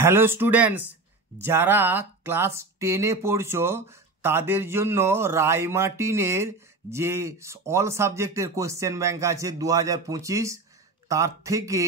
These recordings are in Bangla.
হ্যালো স্টুডেন্টস, যারা ক্লাস 10-এ পড়ছো তাদের জন্য রায়মার্টিনের যে অল সাবজেক্টের কোশ্চেন ব্যাংক আছে 2025, তার থেকে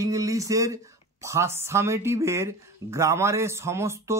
ইংলিশের ফার্স্ট সামেটিভের গ্রামারের সমস্ত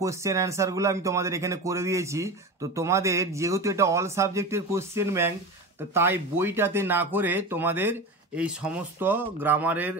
কোশ্চেন অ্যান্সারগুলো আমি তোমাদের এখানে করে দিয়েছি। তো তোমাদের যেহেতু এটা অল সাবজেক্টের কোশ্চেন ব্যাংক, তো তাই বইটাতে না করে তোমাদের এই সমস্ত গ্রামারের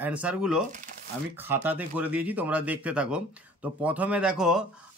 অ্যান্সারগুলো আমি খাতাতে করে দিয়েছি, তোমরা দেখতে থাকো। তো প্রথমে দেখো,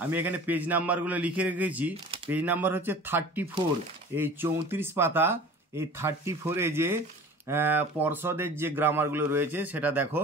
আমি এখানে পেজ নাম্বারগুলো লিখে রেখেছি। পেজ নাম্বার হচ্ছে 34, এই 34 পাতা। এই 34-এ যে পর্ষদের যে গ্রামারগুলো রয়েছে সেটা দেখো।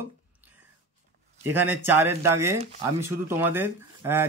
এখানে 4-এর দাগে আমি শুধু তোমাদের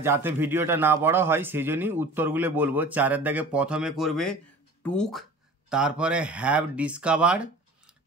যাতে ভিডিওটা না বড় হয় সেই জন্যই উত্তরগুলো বলবো। 4-এর দাগে প্রথমে করবে টুক, তারপরে হ্যাভ ডিসকভার্ড।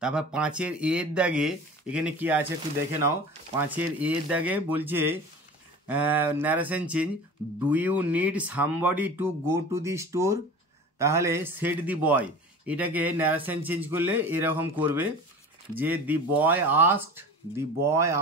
তারপর 5-এর এর দাগে এখানে কি আছে একটু দেখে নাও। 5-এর এর দাগে বলছে narration change, do you need somebody to go to the store. তাহলে সেট দি বয়, এটাকে ন্যারেশন চেঞ্জ করলে এরকম করবে যে the boy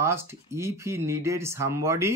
asked if he needed somebody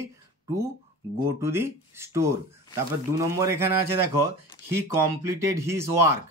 to go to the store. তারপর 2 নম্বর এখানে আছে দেখো, he completed his work,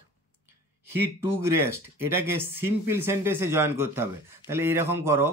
he took rest. এটাকে সিম্পল সেন্টেন্সে জয়েন করতে হবে। তাহলে এইরকম করো,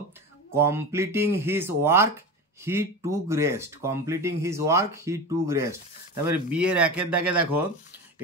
completing his work he took rest, completing his work he took rest. তারপরে বিয়ের 1-এর দাগে দেখো,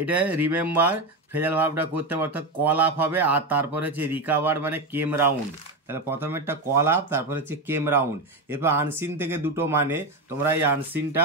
এটা রিমেম্বার ফেজাল ভাবটা করতে হবে, অর্থাৎ কল আপ হবে, আর তারপরে হচ্ছে রিকাভার মানে কেম রাউন্ড। তাহলে প্রথমে একটা কল আপ, তারপরে হচ্ছে কেম রাউন্ড। এরপর আনসিন থেকে দুটো মানে, তোমরা এই আনসিনটা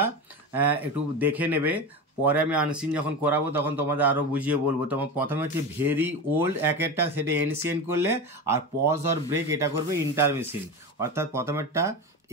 একটু দেখে নেবে, পরে আমি আনসিন যখন করাবো তখন তোমাদের আরও বুঝিয়ে বলবো। তোমার প্রথমে হচ্ছে ভেরি ওল্ড একটা, সেটা এনসিয়েন্ট করলে, আর পজ অর ব্রেক এটা করবে ইন্টারমিশন, অর্থাৎ প্রথমেরটা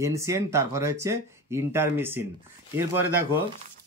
এনসিয়েন্ট, তারপরে হচ্ছে ইন্টারমিশন। এরপরে দেখো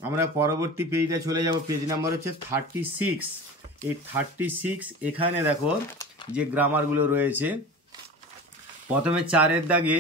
আমরা পরবর্তী পেজটা চলে যাব। পেজ নাম্বার হচ্ছে 36। এই 36 এখানে দেখো যে গ্রামারগুলো রয়েছে। প্রথমে 4-এর দাগে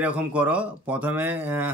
এরকম করো, প্রথমে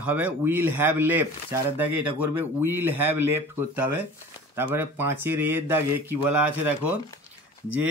হবে উইল হ্যাভ লেফট। 4-এর দাগে এটা করবে উইল হ্যাভ লেফট করতে হবে। তারপরে 5-এর এর দাগে কি বলা আছে দেখো, যে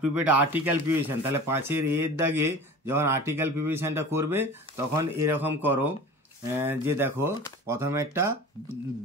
প্রিপেড আর্টিকেল প্রিপোজিশন। তাহলে 5-এর এর দাগে যখন আর্টিকেল প্রিপোজিশনটা করবে তখন এরকম করো, যে দেখো প্রথমে একটা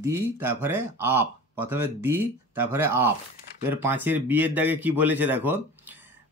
দি, তারপরে আপ, প্রথমে দি তারপরে আপ। এবার 5-এর বিয়ের দাগে কি বলেছে দেখো,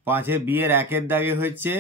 5-এর বিয়ের 1-এর দাগে হচ্ছে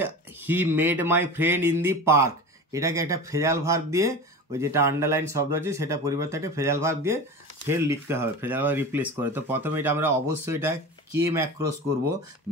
he made my friend in the park. এটাকে একটা ফেজাল ভার্ব দিয়ে, ওই যেটা আন্ডারলাইন শব্দ আছে সেটা পরিবর্তে একটা ফেজাল ভার্ব দিয়ে ফের লিখতে হবে, ফেজাল ভার্ব রিপ্লেস করে। তো প্রথমে এটা আমরা অবশ্যই এটা কেম অ্যাক্রস করব।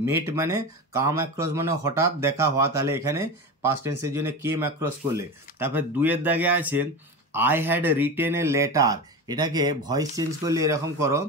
মেট মানে কাম অ্যাক্রস মানে হঠাৎ দেখা হওয়া, তাহলে এখানে পাস্ট টেন্সের জন্য কেম অ্যাক্রস করলে। তারপর 2-এর দাগে আছে I had written a letter. এটাকে ভয়েস চেঞ্জ করলে এরকম করো,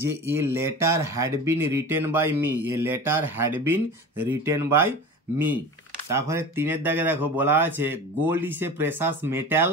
যে a letter had been written by me, a letter had been written by me. তারপরে 3-এর দাগে দেখো বলা আছে gold is a precious metal,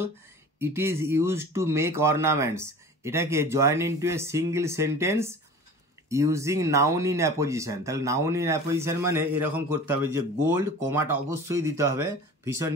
it is use to make ornaments. এটাকে join into a single sentence using noun in apposition. তাহলে নাউন ইন অ্যাপোজিশন মানে এরকম করতে হবে যে গোল্ড, কোমাটা অবশ্যই দিতে হবে, ভীষণ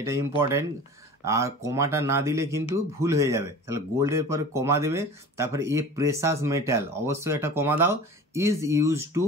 এটা ইম্পর্টেন্ট, আর কোমাটা না দিলে কিন্তু ভুল হয়ে যাবে। তাহলে গোল্ডের পরে কোমা দেবে, তারপরে এ প্রেসাস মেটাল অবশ্যই একটা কোমা দাও, is use to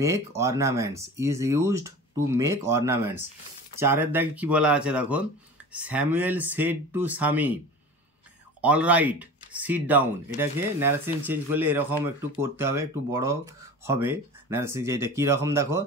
make ornaments, is used to make ornaments. 4-এর দাগে কি বলা আছে দেখো, Samuel said to Sammy all right sit down. এটাকে ন্যারেশন চেঞ্জ করলে এরকম একটু করতে হবে, একটু বড় হবে ন্যারেশন। এটা কীরকম দেখো,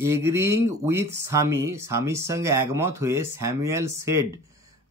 এগ্রিং উইথ সামি, স্বামীর সঙ্গে একমত হয়ে Samuel said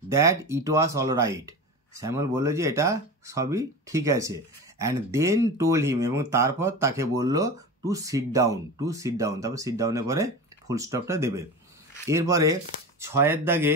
that it was all right. Samuel বললো যে এটা সবই ঠিক আছে। অ্যান্ড দেন টোল হিম, এবং তারপর তাকে বললো টু সিট ডাউন, তারপর সিট ডাউনের পরে ফুল স্টপটা দেবে। এরপরে 6-এর দাগে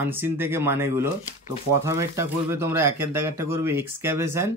আনসিন থেকে মানেগুলো, তো প্রথমেরটা করবে তোমরা 1-এর দাগেরটা করবে এক্সক্যাভেশন,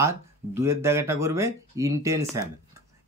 আর 2-এর দাগেরটা করবে ইন্টেনশন।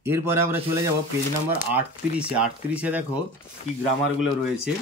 এরপরে আমরা চলে যাব পেজ নাম্বার 38-এ। 38-এ দেখো কি গ্রামারগুলো রয়েছে।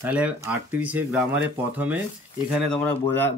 তাহলে 38-এ গ্রামারে প্রথমে এখানে তোমরা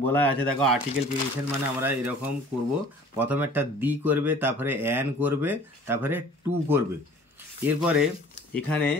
বলা আছে দেখো আর্টিকেল প্রিপোজিশন মানে আমরা এরকম করব, প্রথমে একটা দি করবে, তারপরে অ্যান করবে, তারপরে টু করবে। এরপরে এখানে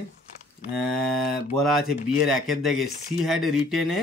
বলা আছে বিয়ের 1-এর দাগে she had written a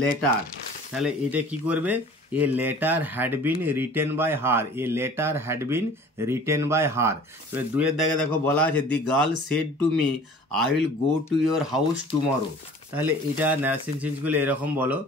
letter. তাহলে এটা কি করবে, a letter had been written by her, a letter had been written by her. এবার দুয়ের দাগে দেখো বলা আছে the girl said to me I will go to your house tomorrow. তাহলে এটা ন্যারেশন চেঞ্জ করলে এরকম বলো,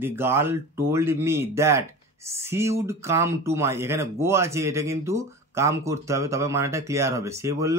the girl told me that she would come to my, এখানে গো আছে, এটা কিন্তু কাম করতে হবে, তবে মানেটা ক্লিয়ার হবে। সে বলল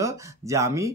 যে আমি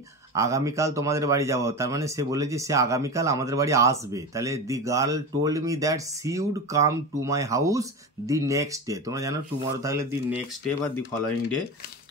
আগামীকাল তোমাদের বাড়ি যাব, তার মানে সে বলে যে সে আগামীকাল আমাদের বাড়ি আসবে। তাহলে the girl told me that she would come to my house the next day. তোমরা জানো টুমরো থাকলে দি নেক্সট ডে বা দি ফলোয়িং ডে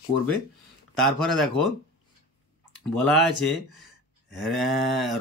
করবে। তারপরে দেখো বলা আছে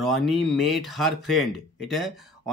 রনি মেট হার ফ্রেন্ড, এটা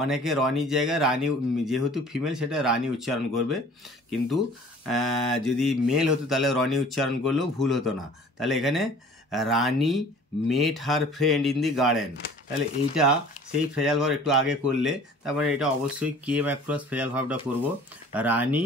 অনেকে রনির জায়গায় রানী, যেহেতু ফিমেল সেটা রানী উচ্চারণ করবে, কিন্তু যদি মেল হতো তাহলে রনি উচ্চারণ করলেও ভুল হতো না। তাহলে এখানে Rani met her friend in the garden, তাহলে এইটা সেই ফ্রেজাল ভার্ব একটু আগে করলে, তারপরে এটা অবশ্যই কেম অ্যাক্রস ফ্রেজাল ভার্বটা করবো। Rani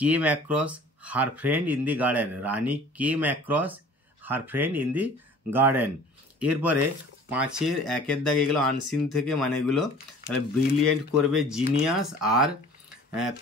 came across her friend in the garden, Rani came across her friend in the garden. এরপরে 5-এর 1-এর দাগ এগুলো আনসিন থেকে মানে এগুলো, তাহলে ব্রিলিয়েন্ট করবে জিনিয়াস আর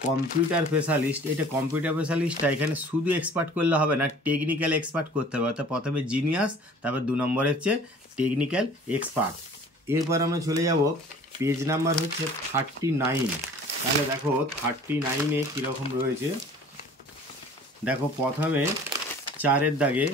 কম্পিউটার স্পেশালিস্ট। এটা কম্পিউটার স্পেশালিস্টটা এখানে শুধু এক্সপার্ট করলে হবে না, টেকনিক্যাল এক্সপার্ট করতে হবে, অর্থাৎ প্রথমে জিনিয়াস, তারপর 2 নম্বরে হচ্ছে টেকনিক্যাল এক্সপার্ট। এরপর আমরা চলে যাব পেজ নাম্বার হচ্ছে 39। তাহলে দেখো 39-এ কীরকম রয়েছে, দেখো প্রথমে 4-এর দাগে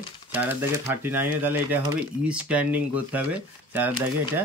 39-এ, তাহলে এটা হবে ই স্ট্যান্ডিং করতে হবে, 4-এর দাগে এটা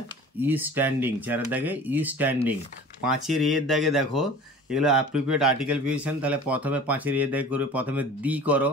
ই স্ট্যান্ডিং, 4-এর দাগে ই স্ট্যান্ডিং। 5-এর এর দাগে দেখো এগুলো অ্যাপ্রোপ্রিয়েট আর্টিকেল প্রিপোজিশন, তাহলে প্রথমে 5-এর এর দাগে করবে, প্রথমে দি করো,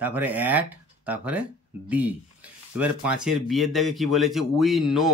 তারপরে অ্যাট, তারপরে দি। এবার 5-এর বিয়ের দাগে কি বলেছে, উই নো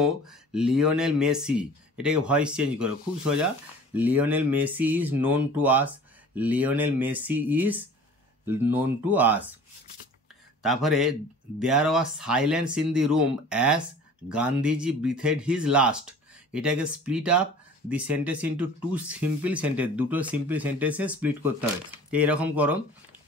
লিওনেল মেসি, এটাকে ভয়েস চেঞ্জ করো, খুব সোজা, Lionel Messi is known to us, Lionel Messi is known to us. তারপরে there was silence in the room as Gandhiji breathed his last, এটাকে split up the sentence into 2 simple sentence, দুটো সিম্পল সেন্টেন্সে স্প্লিট করতে হবে। এইরকম করো,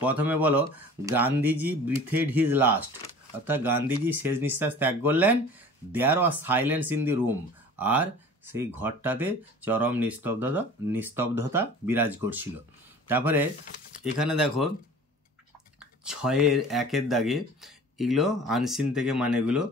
প্রথমে বলো গান্ধীজি ব্রিথেড হিজ লাস্ট, অর্থাৎ গান্ধীজি শেষ নিঃশ্বাস ত্যাগ করলেন, দেয়ার was silence in the room, আর সেই ঘরটাতে চরম নিস্তব্ধতা বিরাজ করছিল। তারপরে এখানে দেখো 6-এর 1-এর দাগে এগুলো আনসিন থেকে মানে এগুলো,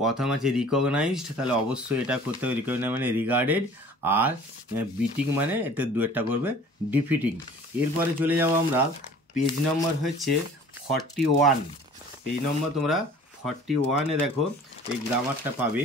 প্রথম আছে রিকগনাইজড, তাহলে অবশ্যই এটা করতে হবে, রিকগনাইজ মানে রিগার্ডেড, আর বিটিং মানে এতে 2-একটা করবে ডিফিটিং। এরপরে চলে যাব আমরা পেজ নম্বর হচ্ছে 41, পেজ নম্বর তোমরা 41-এ দেখো এই গ্রামারটা পাবে।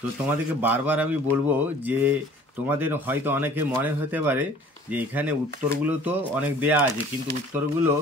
তো তোমাদেরকে বারবার আমি বলবো যে তোমাদের হয়তো অনেকের মনে হতে পারে যে এখানে উত্তরগুলো তো অনেক দেয়া আছে, কিন্তু উত্তরগুলো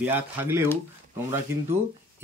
দেয়া থাকলেও তোমরা কিন্তু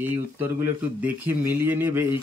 এই উত্তরগুলো একটু দেখে মিলিয়ে নেবে, এই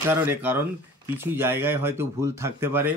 কারণ কিছু জায়গায় হয়তো ভুল থাকতে পারে,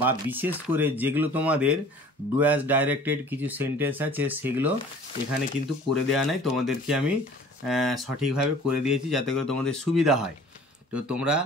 বা বিশেষ করে যেগুলো তোমাদের ডু অ্যাজ ডাইরেক্টেড কিছু সেন্টেন্স আছে সেগুলো এখানে কিন্তু করে দেওয়া নাই, তোমাদেরকে আমি সঠিকভাবে করে দিয়েছি যাতে করে তোমাদের সুবিধা হয়। তো তোমরা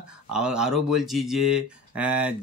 আরও বলছি যে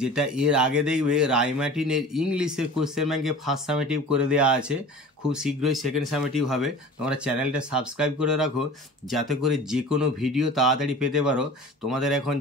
যেটা এর আগে দেখবে রাইমার্টিনের ইংলিশের কোশ্চেন ব্যাংকে ফার্স্ট সামেটিভ করে দেওয়া আছে, খুব শীঘ্রই সেকেন্ড সামেটিভ হবে। তোমরা চ্যানেলটা সাবস্ক্রাইব করে রাখো যাতে করে যে কোনো ভিডিও তাড়াতাড়ি পেতে পারো। তোমাদের এখন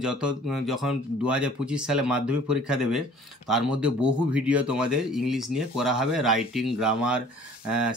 যখন 2025 সালে মাধ্যমিক পরীক্ষা দেবে, তার মধ্যে বহু ভিডিও তোমাদের ইংলিশ নিয়ে করা হবে, রাইটিং, গ্রামার,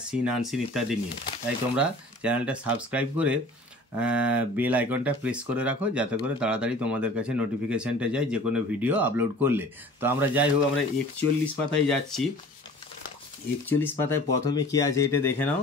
সিন আনসিন ইত্যাদি নিয়ে। তাই তোমরা চ্যানেলটা সাবস্ক্রাইব করে বেল আইকনটা প্রেস করে রাখো যাতে করে তাড়াতাড়ি তোমাদের কাছে নোটিফিকেশানটা যায় যে কোনো ভিডিও আপলোড করলে। তো আমরা যাই হোক আমরা 41 পাতায় যাচ্ছি। 41 পাতায় প্রথমে কী আছে এটা দেখে নাও,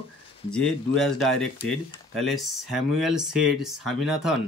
যে ডু অ্যাজ ডাইরেক্টেড, তাহলে Samuel said Swaminathan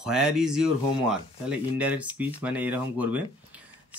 where is your homework, তাহলে ইনডাইরেক্ট স্পিচ মানে এরকম করবে,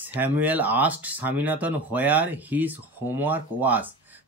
Samuel asked Swaminathan where his homework was,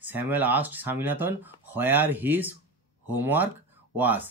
Samuel asked Swaminathan where his homework was.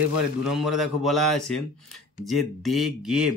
এরপরে 2 নম্বরে দেখো বলা আছে যে they gave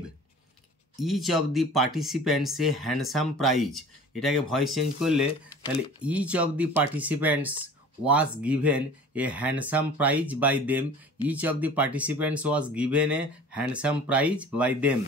each of the participants a handsome prize, এটাকে ভয়েস চেঞ্জ করলে তাহলে each of the participants was given a handsome prize by them, each of the participants was given a handsome prize by them.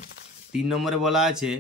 3 নম্বরে বলা আছে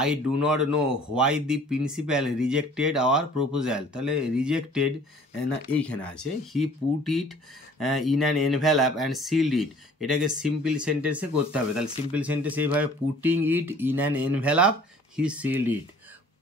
I do not know why the principal rejected our proposal, তাহলে রিজেক্টেড না এইখানে আছে, he put it in an envelope and sealed it, এটাকে সিম্পল সেন্টেন্সে করতে হবে। তাহলে সিম্পল সেন্টেন্স এইভাবে, putting it in an envelope he sealed it,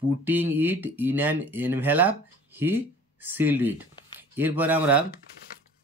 putting it in an envelope he sealed it. এরপরে আমরা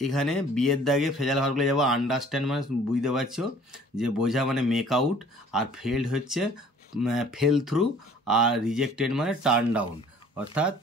এখানে বিয়ের দাগে ফেজাল ভার্বগুলো যাবো। আন্ডারস্ট্যান্ড মানে বুঝতে পারছো যে বোঝা মানে মেক আউট, আর ফেল্ড হচ্ছে ফেল থ্রু, আর রিজেক্টেড মানে টার্ন ডাউন, অর্থাৎ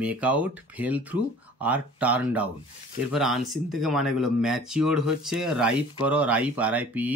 মেক আউট, ফেল থ্রু আর টার্ন ডাউন। এরপরে আনসিন থেকে মানেগুলো ম্যাচিওর হচ্ছে রাইপ করো, রাইপ RIPE,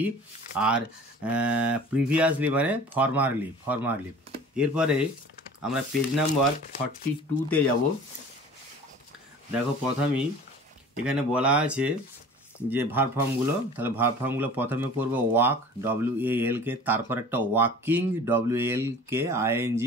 আর প্রিভিয়াসলি মানে ফরমারলি। এরপরে আমরা পেজ নাম্বার 42-তে যাব। দেখো প্রথমেই এখানে বলা আছে যে ভার্ব ফর্মগুলো, তাহলে ভার্ব ফর্মগুলো প্রথমে করব ওয়াক WALK, তারপর একটা ওয়াকিং WALK ING,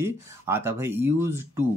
আর তারপরে ইউজ টু।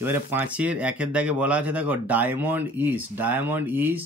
এবারে 5-এর 1-এর দাগে বলা আছে, দেখো diamond is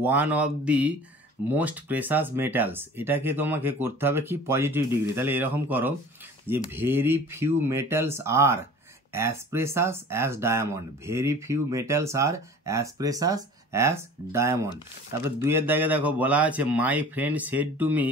one of the most precious metals. এটাকে তোমাকে করতে হবে কি পজিটিভ ডিগ্রি। তাহলে এরকম করো যে very few metals are as precious as diamond, very few metals are as precious as diamond. তারপর 2-এর দাগে দেখো বলা আছে my friend said to me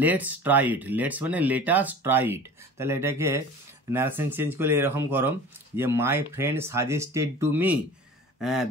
let's try it, let's মানে লেটাস ট্রাই ইট। তাহলে এটাকে নারেশন চেঞ্জ করলে এরকম করো যে my friend suggested to me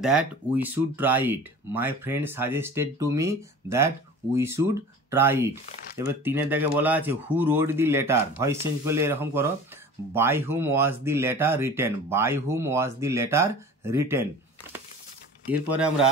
that we should try it, my friend suggested to me that we should try it. এবার 3-এর দাগে বলা আছে who wrote the letter, voice change করলে এরকম করো by whom was the letter written, by whom was the letter written. এরপরে আমরা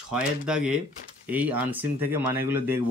6-এর দাগে এই আনসিন থেকে মানেগুলো দেখব।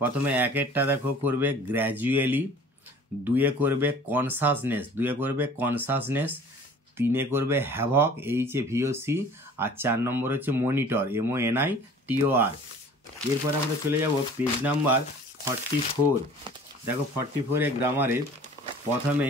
প্রথমে 1-এরটা দেখো করবে গ্র্যাজুয়ালি, 2-এ করবে কনসাসনেস, 3-এ করবে হ্যাভক HAVOC, আর 4 নম্বর হচ্ছে মনিটর MONITOR। এরপর আমরা চলে যাব পেজ নাম্বার 44। দেখো 44-এ গ্রামারে প্রথমে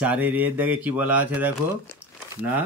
4-এর এর দাগে কি বলা আছে দেখো না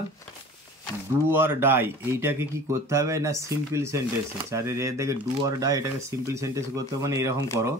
ডু অর ডাই, এইটাকে কি করতে হবে না সিম্পল সেন্টেন্সে। 4-এর এর দাগে ডু অর ডাই, এটাকে সিম্পল সেন্টেন্সে করতে হবে। মানে এরকম করো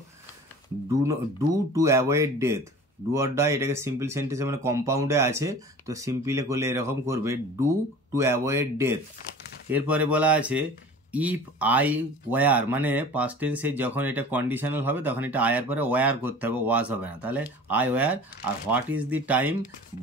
do to avoid death, do or die এটাকে সিম্পল সেন্টেন্সে মানে কম্পাউন্ডে আছে, তো সিম্পলে করলে এরকম করবে ডু টু অ্যাভয়েড ডেথ। এরপরে বলা আছে ইফ আই ওয়ার, মানে পাস্ট টেন্সে যখন এটা কন্ডিশনাল হবে তখন এটা আয়ার পরে ওয়ার করতে হবে, ওয়াশ হবে না। তাহলে আই ওয়ার। আর what is the time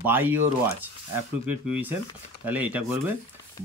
by your watch, appropriate preposition, তাহলে এটা করবে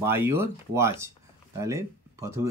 বাই ইয়োর ওয়াচ। তাহলে প্রথমে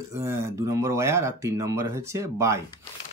2 নম্বর ওয়ার আর 3 নম্বরে হচ্ছে বাই।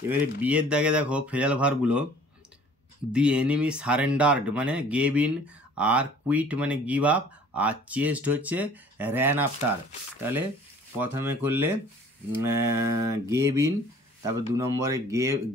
এবারে বিয়ের দাগে দেখো ফেজাল ভার্বগুলো দি এনিমি সারেন্ডার্ড মানে গেভ ইন, আর কুইট মানে গিভ আপ, আর চেস্ট হচ্ছে র্যান আফটার। তাহলে প্রথমে করলে গেভ ইন, তারপর 2 নম্বরে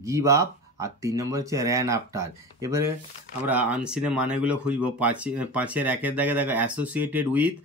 গিভ আপ, আর 3 নম্বর হচ্ছে র্যান আফটার। এবারে আমরা আনসিনের মানেগুলো খুঁজবো। 5-এর 1-এর দাগে দেখো অ্যাসোসিয়েটেড উইথ,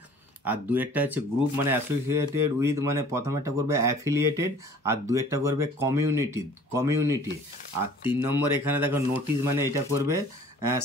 আর 2-এরটা হচ্ছে গ্রুপ মানে অ্যাসোসিয়েটেড উইথ মানে প্রথমেরটা করবে অ্যাফিলিয়েটেড, আর 2-এরটা করবে কমিউনিটি। আর 3 নম্বর এখানে দেখো নোটিশ মানে এটা করবে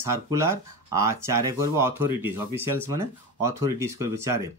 সার্কুলার, আর 4-এ করবে অথরিটিস, অফিসিয়ালস মানে অথরিটিস করবে 4-এ।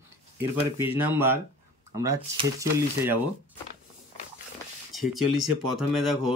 এরপরে পেজ নাম্বার আমরা 46-এ যাব। 46-এ প্রথমে দেখো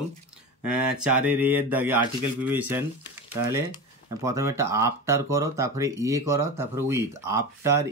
4-এর এর দাগে আর্টিকেল প্রিপোজিশন, তাহলে প্রথমে একটা আফটার করো, তারপরে এ করো, তারপরে উইথ, আফটার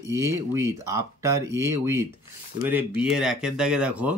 এ উইথ। এবারে বিয়ের 1-এর দাগে দেখো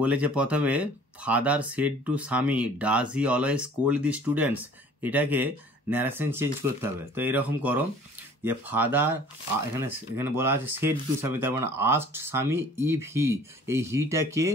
বলেছে প্রথমে ফাদার সেড টু স্বামী does he always scold the students, এটাকে ন্যারেশন চেঞ্জ করতে হবে। তো এরকম করো যে ফাদার, এখানে বলা আছে সেড টু স্বামী, তার মানে আস্ট স্বামী ইফ হি, এই হিটাকে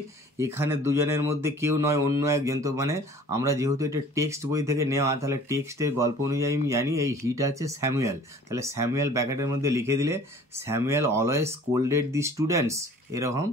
এখানে দুজনের মধ্যে কেউ নয় অন্য একজন। তো মানে আমরা যেহেতু এটা টেক্সট বই থেকে নেওয়া, তাহলে টেক্সটের গল্প অনুযায়ী আমি জানি এই হিটা হচ্ছে স্যামুয়েল, তাহলে স্যামুয়েল ব্র্যাকেটের মধ্যে লিখে দিলে Samuel always scolded the students, এরকম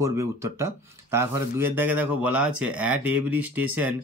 করবে উত্তরটা। তারপরে 2-এর দাগে দেখো বলা আছে at every station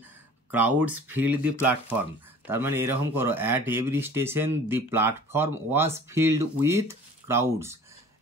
crowds filled the platform, তার মানে এরকম করো at every station the platform was filled with crowds,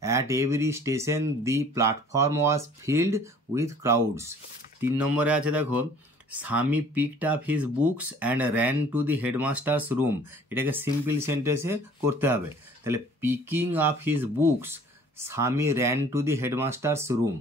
at every station the platform was filled with crowds. 3 নম্বরে আছে দেখো Swami picked up his books and ran to the headmaster's room, এটাকে সিম্পল সেন্টেন্সে করতে হবে। তাহলে পিকিং আপ হিজ বুকস, স্বামী ran to the headmaster's room,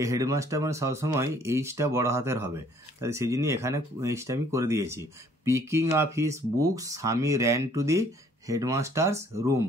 এই হেডমাস্টার মানে সবসময় এইচটা বড় হাতের হবে, তাহলে সেই জন্যই এখানে এইচটা আমি করে দিয়েছি। পিকিং আপ হিজ বুকস স্বামী ran to the headmaster's room.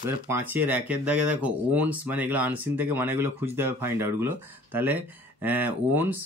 এবার 5-এর 1-এর দাগে দেখো ওনস মানে এগুলো আনসিন থেকে মানেগুলো খুঁজতে হবে, ফাইন্ড আউটগুলো। তাহলে ওনস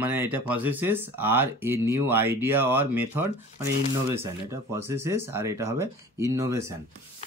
মানে এটা পসেসেস আর a new idea or method মানে ইনোভেশন, এটা পসেসেস আর এটা হবে ইনোভেশন।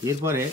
এরপরে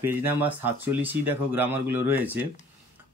পেজ নাম্বার 47 দেখো গ্রামারগুলো রয়েছে।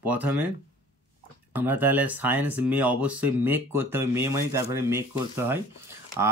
প্রথমে আমরা তাহলে সায়েন্স মে অবশ্যই মেক করতে হবে, মে মানে তারপরে মেক করতে হয়।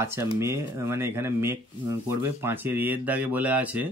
আচ্ছা মে মানে এখানে মেক করবে 5-এর এর দাগে বলে আছে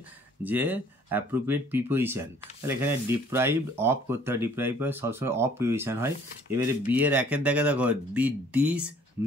যে অ্যাপ্রোপ্রিয়েট প্রিপোজিশন, তাহলে এখানে ডিপ্রাইভড অফ করতে হয়, ডিপ্রাইভ সবসময় অফ প্রিপোজিশন হয়। এবারে বি এর 1-এর দাগে দেখো দি ডিশ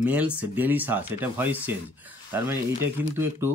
মেলস ডেলিশাস, এটা ভয়েস চেঞ্জ, তার মানে এইটা কিন্তু একটু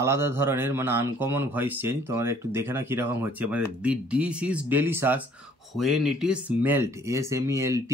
আলাদা ধরনের মানে আনকমন ভয়েস চেঞ্জ। তোমরা একটু দেখে না কীরকম হচ্ছে, মানে the dish is delicious when it is smelt, SMELT,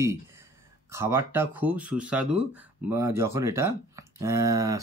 খাবারটা খুব সুস্বাদু যখন এটা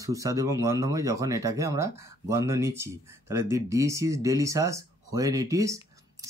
সুস্বাদু এবং গন্ধময় যখন এটাকে আমরা গন্ধ নিচ্ছি। তাহলে the dish is delicious when it is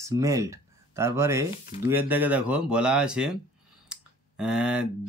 smelled. তারপরে 2-এর দাগে দেখো বলা আছে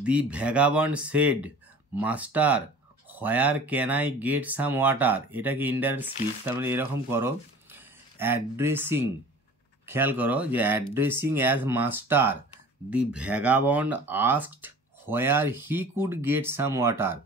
the vagabond said master where can I get some water, এটা কি ইনডাইরেক্ট স্পিচ, তার মানে এরকম করো অ্যাড্রেসিং, খেয়াল করো যে addressing as master the vagabond asked where he could get some water,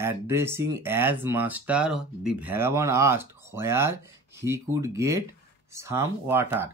addressing as master the vagabond asked where he could get some water.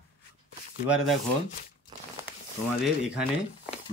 এবারে দেখো তোমাদের এখানে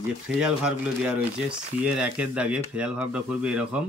যে ফ্রেজাল ভার্বগুলো দেওয়া রয়েছে, সি এর 1-এর দাগে ফ্রেজাল ভার্বটা করবে এরকম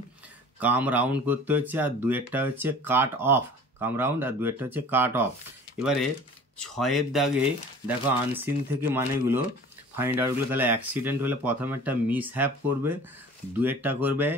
কাম রাউন্ড করতে হচ্ছে, আর 2-এরটা হচ্ছে কাট অফ, কাম রাউন্ড, আর 2-এরটা হচ্ছে কাট অফ। এবারে 6-এর দাগে দেখো আনসিন থেকে মানেগুলো ফাইন্ড আউটগুলো, তাহলে অ্যাক্সিডেন্ট হলে প্রথমেরটা মিস হ্যাপ করবে, 2-এরটা করবে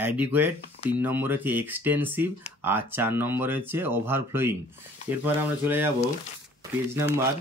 অ্যাডিকুয়েট, 3 নম্বর হচ্ছে এক্সটেন্সিভ, আর 4 নম্বর হচ্ছে ওভারফ্লোয়িং। এরপরে আমরা চলে যাব পেজ নাম্বার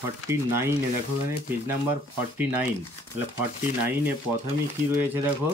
49-এ, দেখো এখানে পেজ নাম্বার 49, তাহলে 49-এ প্রথমেই কী রয়েছে দেখো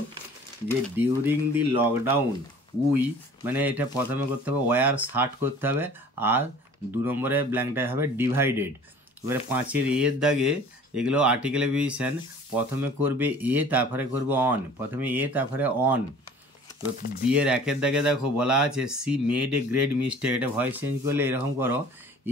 যে ডিউরিং দি লকডাউন উই, মানে এটা প্রথমে করতে হবে ওয়ার শার্ট করতে হবে, আর 2 নম্বরে ব্ল্যাঙ্কটাই হবে ডিভাইডেড। এবারে 5-এর এর দাগে এগুলো আর্টিকেল প্রিপোজিশন, প্রথমে করবে এ তারপরে করবে অন, প্রথমে এ তারপরে অন। বি এর 1-এর দাগে দেখো বলা আছে she made a great mistake, এটা ভয়েস চেঞ্জ করলে এরকম করো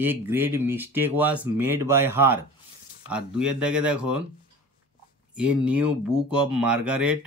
a great mistake was made by her. আর 2-এর দাগে দেখো a new book of Margaret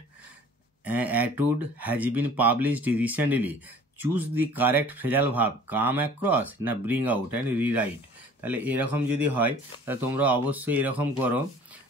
Atwood has been published recently, choose the correct phrasal verb come across না ব্রিং আউট অ্যান্ড রিরাইট। তাহলে এরকম যদি হয় তাহলে তোমরা অবশ্যই এরকম করো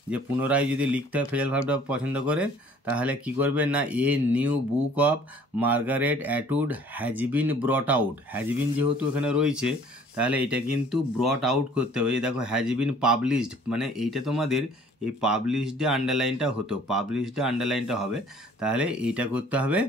যে পুনরায় যদি লিখতে হয় ফ্রেজাল ভার্বটা পছন্দ করে, তাহলে কি করবে না a new book of Margaret Atwood has been brought out, has been যেহেতু এখানে রয়েছে তাহলে এটা কিন্তু ব্রট আউট করতে হবে। এই দেখো হ্যাজ বিন পাবলিশড, মানে এইটা তোমাদের এই পাবলিশডে আন্ডারলাইনটা হতো, পাবলিশডে আন্ডারলাইনটা হবে, তাহলে এইটা করতে হবে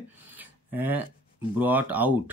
ব্রট আউট,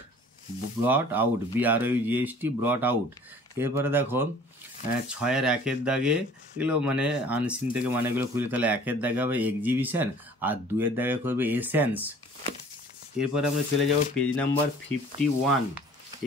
ব্রট আউট, BROUGHT ব্রট আউট। এরপরে দেখো 6-এর 1-এর দাগে এগুলো মানে আনসিন থেকে মানেগুলো খুলে, তাহলে 1-এর দাগে হবে এক্সিবিশন, আর 2-এর দাগে করবে এসেন্স। এরপরে আমরা চলে যাব পেজ নাম্বার 51,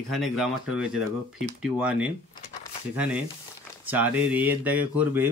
এখানে গ্রামারটা রয়েছে দেখো 51-এ, সেখানে 4-এর এর দাগে করবে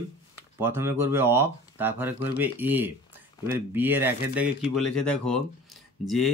প্রথমে করবে অফ তারপরে করবে এ। এবার বি এর 1-এর দাগে কি বলেছে দেখো যে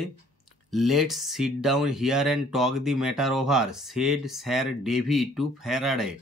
let's sit down here and talk the matter over said sir Davy to Faraday,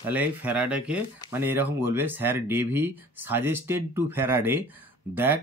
তাহলে এই ফ্যারাডেকে মানে এরকম বলবে sir Davy suggested to Faraday that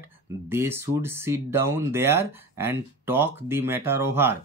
they should sit down there and talk the matter over,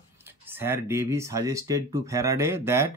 sir Davy suggested to Faraday that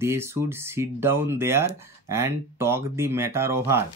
they should sit down there and talk the matter over.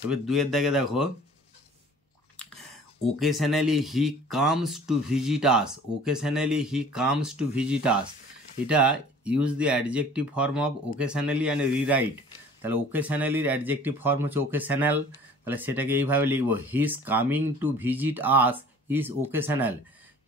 তবে 2-এর দাগে দেখো occasionally he comes to visit us, occasionally he comes to visit us, এটা use the adjective form of occasionally and rewrite, তাহলে occasionally এর অ্যাডজেক্টিভ ফর্ম হচ্ছে occasional, তাহলে সেটাকে এইভাবে লিখবো he is coming to visit us is occasional,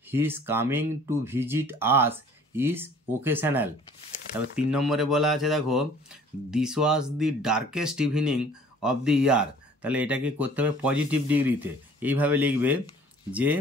he is coming to visit us is occasional। তারপর 3 নম্বরে বলা আছে দেখো this was the darkest evening of the year, তাহলে এটাকে করতে হবে পজিটিভ ডিগ্রিতে, এইভাবে লিখবে যে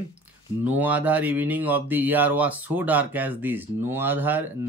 no other evening of the year was so dark as this,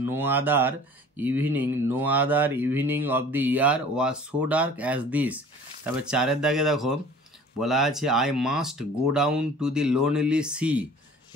no other evening of the year was so dark as this. তারপর 4-এর দাগে দেখো বলা আছে I must go down to the lonely sea,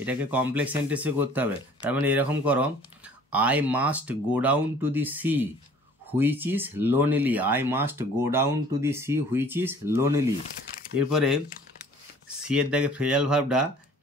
এটাকে কমপ্লেক্স সেন্টেন্সে করতে হবে, তার মানে এরকম করো I must go down to the sea which is lonely, I must go down to the sea which is lonely. এরপরে সি এর দাগে ফ্রেজাল ভার্বটা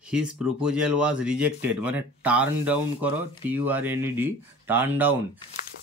হিজ প্রপোজাল ওয়াজ রিজেক্টেড, মানে টার্ন ডাউন করো, TURNED, টার্ন ডাউন।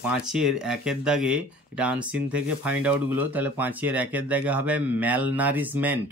5-এর 1-এর দাগে এটা আনসিন থেকে ফাইন্ড আউটগুলো, তাহলে 5-এর 1-এর দাগে হবে ম্যালনারিশমেন্ট,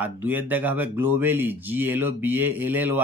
আর 2-এর দাগে হবে গ্লোবালি, GLOBALLY,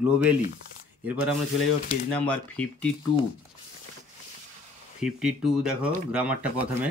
গ্লোবালি। এরপর আমরা চলে যাব পেজ নাম্বার 52। দেখো গ্রামারটা প্রথমে,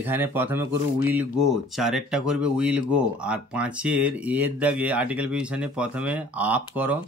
এখানে প্রথমে করবে উইল গো, 4-এরটা করবে উইল গো, আর 5-এর এর দাগে আর্টিকেল প্রিপোজিশনে প্রথমে আপ করো,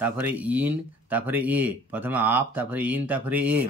তারপরে ইন, তারপরে এ, প্রথমে আপ, তারপরে ইন, তারপরে এ।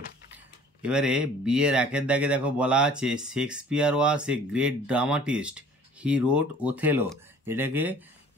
এবারে বিয়ের 1-এর দাগে দেখো বলা আছে Shakespeare was a great dramatist, he wrote Othello, এটাকে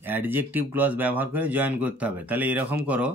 অ্যাডজেক্টিভ ক্লজ ব্যবহার করে জয়েন করতে হবে। তাহলে এরকম করো,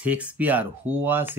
শেক্সপিয়ার হু ওয়াজ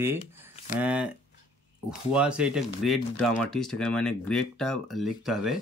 এটা গ্রেট ড্রামাটিস্ট, এখানে মানে গ্রেটটা লিখতে হবে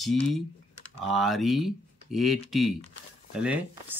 GREAT, তাহলে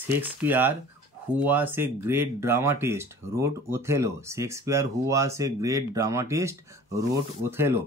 Shakespeare who was a great dramatist wrote Othello, Shakespeare who was a great dramatist wrote Othello.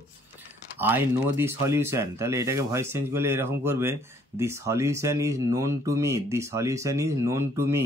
I know the solution, তাহলে এটাকে ভয়েস চেঞ্জ করলে এরকম করবে, the solution is known to me, the solution is known to me.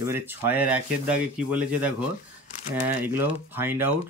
এবারে 6-এর 1-এর দাগে কি বলেছে দেখো, এগুলো ফাইন্ড আউট।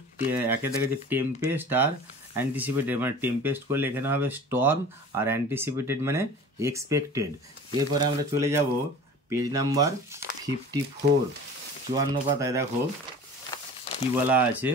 1-এর দাগে যে টেম্পেস্ট আর অ্যান্টিসিপেটেড, মানে টেম্পেস্ট করলে এখানে হবে স্টর্ম, আর অ্যান্টিসিপেটেড মানে এক্সপেক্টেড। এরপরে আমরা চলে যাব পেজ নাম্বার 54, 54 পাতায় দেখো কি বলা আছে।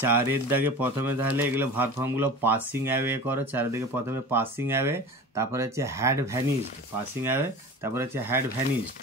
4-এর দাগে প্রথমে তাহলে এগুলো ভার্ব ফর্মগুলো পাসিং অ্যাওয়ে করো, 4-এর দিকে প্রথমে পাসিং অ্যাওয়ে, তারপরে হচ্ছে হ্যাড ভ্যানিশড, পাসিং অ্যাওয়ে, তারপরে হচ্ছে হ্যাড ভ্যানিশড।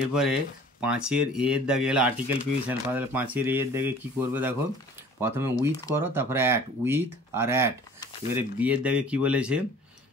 এরপরে 5-এর এর দাগে এলো আর্টিকেল প্রিপোজিশন, তাহলে 5-এর এর দাগে কী করবে দেখো, প্রথমে উইথ করো, তারপরে অ্যাট, উইথ আর অ্যাট। এবারে বিয়ের দাগে কী বলেছে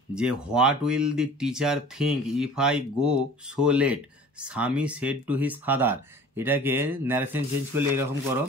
যে what will the teacher think if I go so late, Swami said to his father, এটাকে ন্যারেশন চেঞ্জ করলে এরকম করো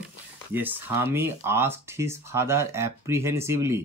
যে Swami asked his father apprehensively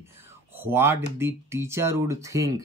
what the teacher would think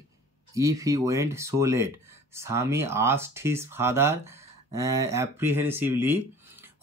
if he went so late, Swami asked his father apprehensively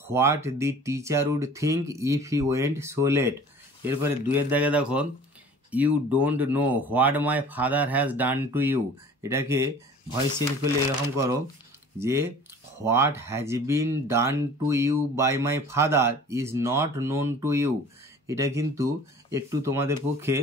what the teacher would think if he went so late. এরপরে 2-এর দাগে দেখো you don't know what my father has done to you, এটাকে ভয়েস চেঞ্জ করলে এরকম করো যে what has been done to you by my father is not known to you. এটা কিন্তু একটু তোমাদের পক্ষে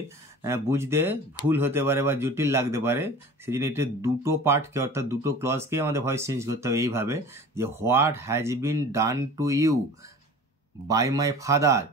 বুঝতে ভুল হতে পারে বা জটিল লাগতে পারে, সেই জন্য এটা দুটো পার্টকে অর্থাৎ দুটো ক্লজকে আমাদের ভয়েস চেঞ্জ করতে হবে এইভাবে যে what has been done to you by my father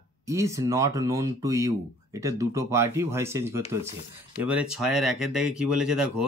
is not known to you, এটা দুটো পার্টই ভয়েস চেঞ্জ করতে হচ্ছে। এবারে 6-এর 1-এর দাগে কী বলেছে দেখো,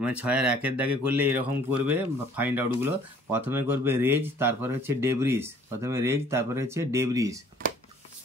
মানে 6-এর 1-এর দাগে করলে এরকম করবে ফাইন্ড আউটগুলো, প্রথমে করবে রেজ, তারপরে হচ্ছে ডেব্রিস, প্রথমে রেজ, তারপরে হচ্ছে ডেব্রিস।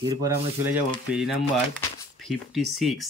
এরপর আমরা চলে যাব পেজ নাম্বার 56।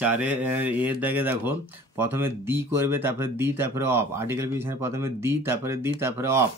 4-এর এর দাগে দেখো প্রথমে দি করবে, তারপরে দি, তারপরে অফ, আর্টিকেল প্রিপোজিশনে প্রথমে দি, তারপরে দি, তারপরে অফ।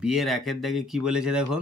বিয়ের 1-এর দাগে কি বলেছে দেখো,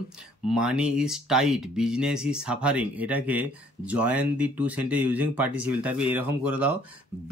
money is tight, business is suffering, এটাকে join the two sentence using participle, তারপরে এরকম করে দাও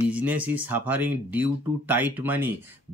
business is suffering due to tight money,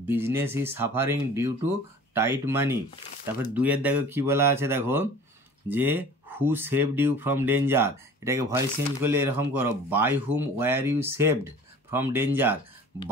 business is suffering due to tight money. তারপর 2-এর দাগে কি বলা আছে দেখো যে who saved you from danger, এটাকে ভয়েস চেঞ্জ করলে এরকম করো by whom were you saved from danger,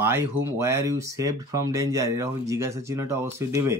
by whom were you saved from danger, এরকম জিজ্ঞাসা চিহ্নটা অবশ্যই দেবে।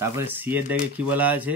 তারপরে সি-এর দাগে কী বলা আছে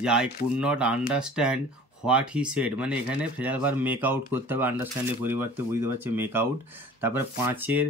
যে I could not understand what he said, মানে এখানে ফ্রেজাল ভার্ব মেক আউট করতে হবে, আন্ডারস্ট্যান্ডের পরিবর্তে বুঝতে পারছে মেক আউট। তারপরে 5-এর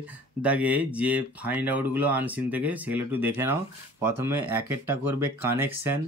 দাগে যে ফাইন্ড আউটগুলো আনসিন থেকে সেগুলো একটু দেখে নাও। প্রথমে 1-এরটা করবে কানেকশান,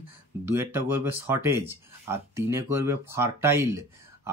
2-এরটা করবে শর্টেজ, আর 3-এ করবে ফার্টাইল,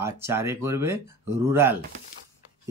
আর 4-এ করবে রুরাল।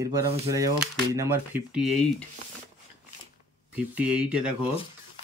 এরপর আমি চলে যাব পেজ নাম্বার 58। 58-এ দেখো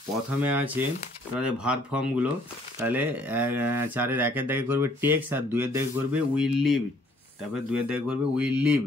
প্রথমে আছে তোমাদের ভার্ব ফর্মগুলো, তাহলে 4-এর 1-এর দাগে করবে টেক্স, আর 2-এর দাগে করবে উইল লিভ, তারপরে 2-এর দাগে করবে উইল লিভ।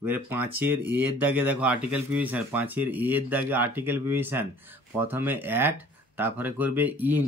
এবারে 5-এর এর দাগে দেখো আর্টিকেল প্রিপোজিশন, 5-এর এর দাগে আর্টিকেল প্রিপোজিশন প্রথমে অ্যাট, তারপরে করবে ইন।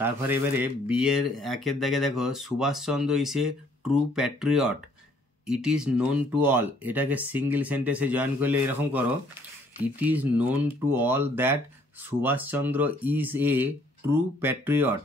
তারপরে এবারে বিয়ের 1-এর দাগে দেখো Subhashchandra is a true patriot, it is known to all, এটাকে সিঙ্গেল সেন্টেন্সে জয়েন করলে এরকম করো it is known to all that Subhashchandra is a true patriot,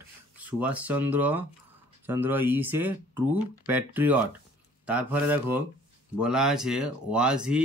Chandra is a true patriot. তারপরে দেখো বলা আছে ওয়াজ হি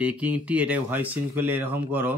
টেকিং টি, এটাকে ভয়েস চেঞ্জ করলে এরকম করো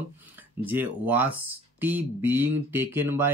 যে was tea being taken by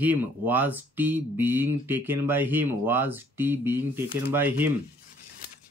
him, was tea being taken by him, was tea being taken by him.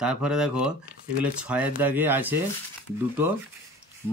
তারপরে দেখো এগুলো 6-এর দাগে আছে দুটো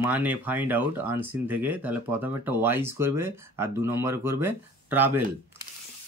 মানে ফাইন্ড আউট আনসিন থেকে, তাহলে প্রথমে একটা ওয়াইজ করবে আর 2 নম্বরে করবে ট্রাভেল।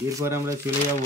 এরপর আমরা চলে যাব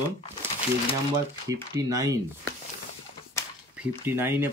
পেজ নাম্বার 59।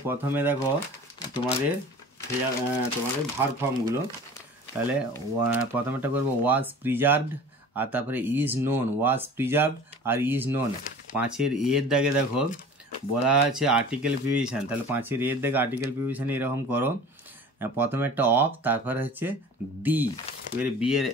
প্রথমে দেখো তোমাদের ভার্ব ফর্মগুলো, তাহলে প্রথমেরটা করবো ওয়াজ প্রিজার্ভড, আর তারপরে ইজ নোন, ওয়াজ প্রিজার্ভড আর ইজ নোন। 5-এর এর দাগে দেখো বলা আছে আর্টিকেল প্রিপোজিশন, তাহলে 5-এর এর দাগে আর্টিকেল প্রিপোজিশন এরকম করো, প্রথমে একটা অফ, তারপরে হচ্ছে দি। এবারে বিয়ের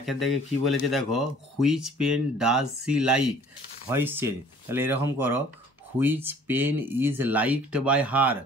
1-এর দাগে কী বলেছে দেখো, which pen does she like, voice change, তাহলে এরকম করো which pen is liked by her,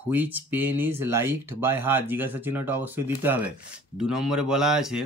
which pen is liked by her, জিজ্ঞাসা চিহ্নটা অবশ্যই দিতে হবে। 2 নম্বরে বলা আছে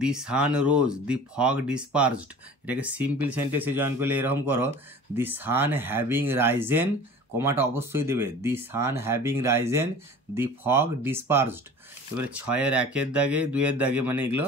the sun rose, the fog dispersed, এটাকে সিম্পল সেন্টেন্সে জয়েন করলে এরকম করো দি সান হ্যাভিং রাইজেন, কমাটা অবশ্যই দেবে, দি সান হ্যাভিং রাইজেন, দি ফগ ডিসপার্সড। এবারে 6-এর 1-এর দাগে 2-এর দাগে মানে এগুলো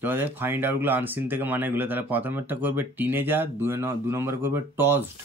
তোমাদের ফাইন্ড আউটগুলো আনসিন থেকে মানে এগুলো, তাহলে প্রথমেরটা করবে টিনেজার, 2 নম্বরে করবে টসড,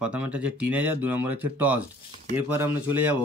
প্রথমেরটা হচ্ছে টিনেজার, 2 নম্বর হচ্ছে টসড। এরপর আমরা চলে যাব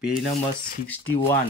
পেজ নাম্বার 61।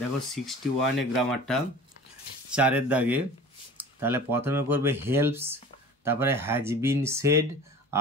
দেখো 61-এ গ্রামারটা 4-এর দাগে, তাহলে প্রথমে করবে হেল্পস, তারপরে হ্যাজ বিন সেড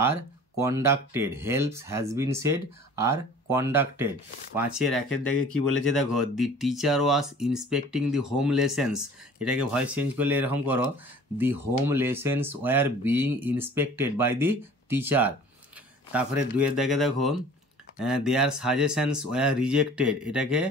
আর conducted, helps has been said আর কন্ডাক্টেড। 5-এর 1-এর দাগে কি বলেছে দেখো, the teacher was inspecting the home lessons, এটাকে ভয়েস চেঞ্জ করলে এরকম করো the home lessons were being inspected by the teacher. তারপরে 2-এর দাগে দেখো দেয়ার সাজেশনস ওয়ার রিজেক্টেড, এটাকে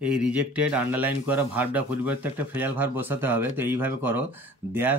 এই রিজেক্টেড আন্ডারলাইন করা ভার্বটা পরিবর্তে একটা ফ্রেজাল ভার্ব বসাতে হবে, তো এইভাবে করো their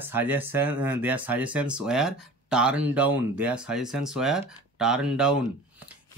suggestions were turn down, their suggestions were turn down.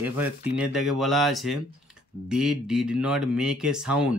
এরপরে 3-এর দাগে বলা আছে they did not make a sound,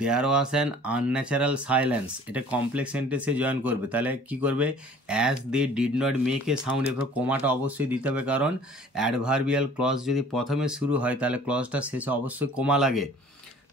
there was an unnatural silence, এটা কমপ্লেক্স সেন্টেন্সে জয়েন করবে, তাহলে কি করবে as they did not make a sound, এরপর কোমাটা অবশ্যই দিতে হবে, কারণ অ্যাডভার্বিয়াল ক্লজ যদি প্রথমে শুরু হয় তাহলে ক্লজটা শেষে অবশ্যই কোমা লাগে,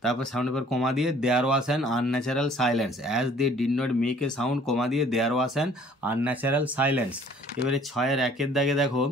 তারপর সাউন্ডের পর কোমা দিয়ে there was an unnatural silence, as they did not make a sound comma দিয়ে there was an unnatural silence. এবারে 6-এর 1-এর দাগে দেখো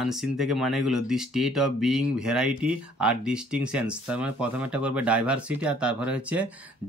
আনসিন থেকে মানেগুলো the state of being variety আর ডিস্টিংশনস, তার মানে প্রথমেরটা করবে ডাইভার্সিটি আর তারপরে হচ্ছে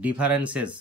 ডিফারেন্সেস,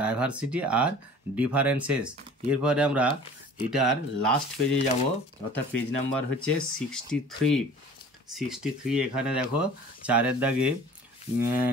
ডাইভার্সিটি আর ডিফারেন্সেস। এরপরে আমরা এটার লাস্ট পেজে যাব, অর্থাৎ পেজ নাম্বার হচ্ছে 63। এখানে দেখো 4-এর দাগে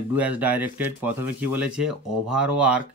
ডু অ্যাজ ডাইরেক্টেড, প্রথমে কি বলেছে ওভারওয়ার্ক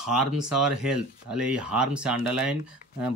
হার্মস আওয়ার হেলথ, তাহলে এই হার্মস আন্ডারলাইন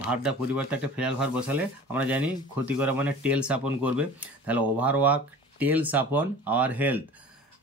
ভার্বটা পরিবর্তে একটা ফেরাল ভার্ব বসালে আমরা জানি ক্ষতি করা মানে টেলস আপন করবে, তাহলে overwork tells upon our health,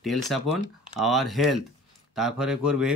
tells upon our health. তারপরে করবে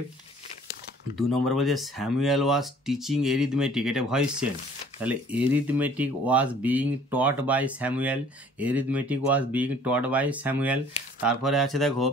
2 নম্বর বলছে স্যামুয়েল ওয়াজ টিচিং এরিথমেটিক, এটা ভয়েস চেঞ্জ, তাহলে arithmetic was being taught by Samuel, arithmetic was being taught by Samuel. তারপরে আছে দেখো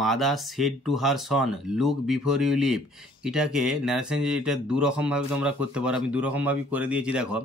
mother said to her son look before you leap, এটাকে ন্যারেশন, এটা 2 রকমভাবে তোমরা করতে পারো, আমি 2 রকমভাবেই করে দিয়েছি। দেখো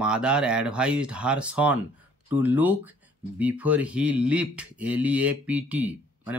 mother advised her son to look before he leapt, LEAPT মানে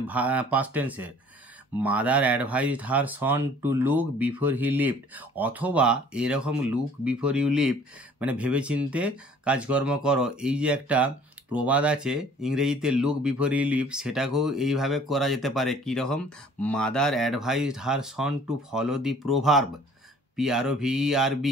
পাস্ট টেন্সে, mother advised her son to look before he leapt, অথবা এরকম লুক বিফোর ইউ লিভ মানে ভেবেচিন্তে কাজকর্ম করো, এই যে একটা প্রবাদ আছে ইংরেজিতে লুক বিফোর ইউ লিভ, সেটাকেও এইভাবে করা যেতে পারে, কীরকম mother advised her son to follow the proverb PROVERB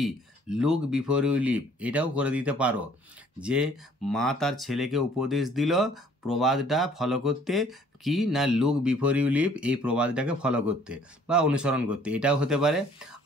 look before you leap, এটাও করে দিতে পারো যে মা তার ছেলেকে উপদেশ দিল প্রবাদটা ফলো করতে, কি না লুক বিফোর ইউ লিভ এই প্রবাদটাকে ফলো করতে বা অনুসরণ করতে, এটাও হতে পারে।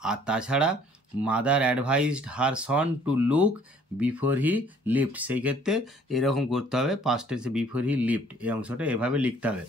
আর তাছাড়া mother advised her son to look before he lift, সেই ক্ষেত্রে এরকম করতে হবে পাস্ট টেন্সে বিফোর হি লিফট, এই অংশটা এভাবে লিখতে হবে।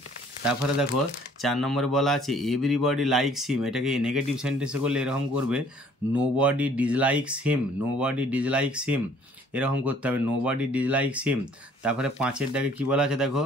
তারপরে দেখো 4 নম্বরে বলা আছে এভরিবডি লাইকস হিম, এটাকে নেগেটিভ সেন্টেন্সে করলে এরকম করবে নোবডি ডিসলাইকস হিম, নোবডি ডিসলাইকস হিম, এরকম করতে হবে নোবডি ডিসলাইকস হিম। তারপরে 5-এর দাগে কী বলা আছে দেখো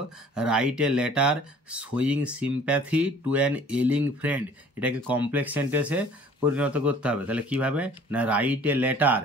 write a letter showing sympathy to an ailing friend, এটাকে কমপ্লেক্স সেন্টেন্সে পরিণত করতে হবে, তাহলে কিভাবে না write a letter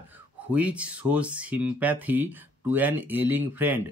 which shows sympathy to an ailing friend,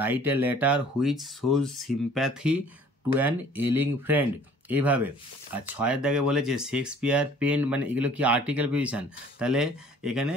write a letter which shows sympathy to an ailing friend, এইভাবে। আর 6 দাগে বলেছে শেক্সপিয়ার পেন্ড, মানে এগুলো কি আর্টিকেল পজিশন, তাহলে এখানে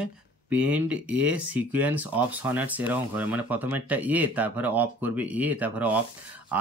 পেন্ড এ সিকোয়েন্স অফ সনেটস এরকম করে, মানে প্রথমেরটা এ, তারপরে অফ করবে এ, তারপরে অফ।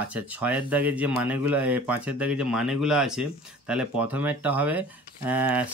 আচ্ছা 6 দাগে যে মানেগুলো, 5 দাগে যে মানেগুলো আছে, তাহলে প্রথমেরটা হবে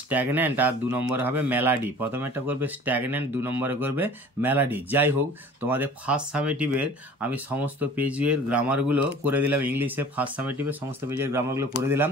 স্ট্যাগন্যান্ট আর 2 নম্বরে হবে মেলাডি। প্রথমেরটা করবে স্ট্যাগন্যান্ট, 2 নম্বরে করবে মেলাডি। যাই হোক, তোমাদের ফার্স্ট সামেটিভের আমি সমস্ত পেজের গ্রামারগুলো করে দিলাম, ইংলিশে ফার্স্ট সামেটিভের সমস্ত পেজের গ্রামারগুলো করে দিলাম।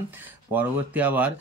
পরবর্তী আবার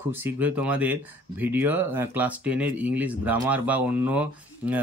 খুব শীঘ্রই তোমাদের ভিডিও ক্লাস 10-এর ইংলিশ গ্রামার বা অন্য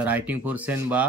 রাইটিং পোর্শন বা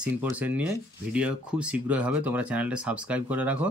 সিন পোর্শন নিয়ে ভিডিও খুব শীঘ্রই হবে, তোমরা চ্যানেলটা সাবস্ক্রাইব করে রাখো।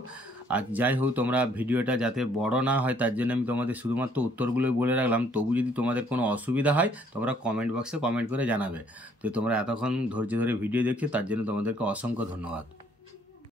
আর যাই হোক, তোমরা ভিডিওটা যাতে বড় না হয় তার জন্য আমি তোমাদের শুধুমাত্র উত্তরগুলোই বলে রাখলাম। তবু যদি তোমাদের কোনো অসুবিধা হয় তোমরা কমেন্ট বক্সে কমেন্ট করে জানাবে। তো তোমরা এতক্ষণ ধৈর্য ধরে ভিডিও দেখছো, তার জন্য তোমাদেরকে অসংখ্য ধন্যবাদ।